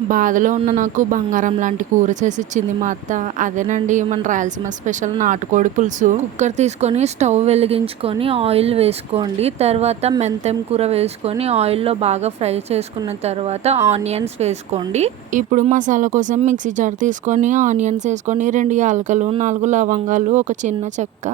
బాధలో ఉన్న నాకు బంగారం లాంటి కూర చేసి ఇచ్చింది మా అత్త. అదేనండి మన రాయలసీమ స్పెషల్ నాటుకోడి పులుసు. కుక్కర్ తీసుకొని స్టవ్ వెలిగించుకొని ఆయిల్ వేసుకోండి. తర్వాత మెంతెం కూర వేసుకొని ఆయిల్లో బాగా ఫ్రై చేసుకున్న తర్వాత ఆనియన్స్ వేసుకోండి. ఇప్పుడు మసాలా కోసం మిక్సీ జార్ తీసుకొని ఆనియన్స్ వేసుకొని 2 యాలకులు, 4 లవంగాలు, ఒక చిన్న చెక్క,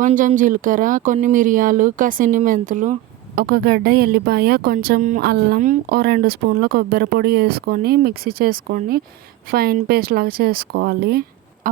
కొంచెం జీలకర్ర, కొన్ని మిరియాలు, కసిన్ని మెంతులు, ఒక గడ్డ ఎల్లిపాయ, కొంచెం అల్లం, ఓ 2 స్పూన్ల కొబ్బరి పొడి వేసుకొని మిక్సీ చేసుకొని ఫైన్ పేస్ట్ లాగా చేసుకోవాలి.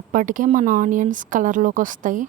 అప్పటికే మన ఆనియన్స్ కలర్లోకి వస్తాయి.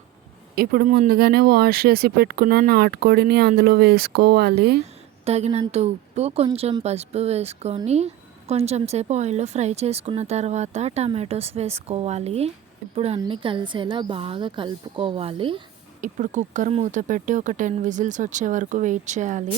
ఇప్పుడు ముందుగానే వాష్ చేసి పెట్టుకున్న నాటుకోడిని అందులో వేసుకోవాలి. తగినంత ఉప్పు, కొంచెం పసుపు వేసుకొని కొంచెం సేపు ఆయిల్లో ఫ్రై చేసుకున్న తర్వాత టమాటోస్ వేసుకోవాలి. ఇప్పుడు అన్నీ కలిసేలా బాగా కలుపుకోవాలి. ఇప్పుడు కుక్కర్ మూత పెట్టి ఒక 10 విజిల్స్ వచ్చే వరకు వెయిట్ చేయాలి.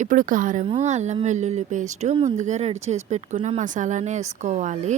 ఇప్పుడు కారము, అల్లం వెల్లుల్లి పేస్టు, ముందుగా రెడీ చేసి పెట్టుకున్న మసాలాని వేసుకోవాలి.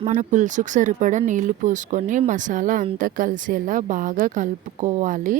మన పులుసుకు సరిపడా నీళ్లు పోసుకొని మసాలా అంతా కలిసేలా బాగా కలుపుకోవాలి.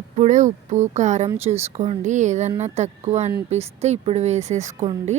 ఇప్పుడే ఉప్పు, కారం చూసుకోండి. ఏదన్నా తక్కువ అనిపిస్తే ఇప్పుడు వేసేసుకోండి.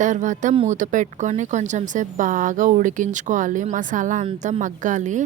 తర్వాత మూత పెట్టుకొని కొంచెం సేపు బాగా ఉడికించుకోవాలి. మసాలా అంతా మగ్గాలి.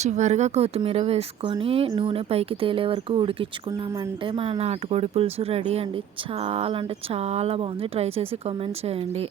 చివరిగా కొత్తిమీర వేసుకొని నూనె పైకి తేలే వరకు ఉడికించుకున్నామంటే మన నాటుకోడి పులుసు రెడీ అండి. చాలా అంటే చాలా బాగుంది. ట్రై చేసి కామెంట్ చేయండి.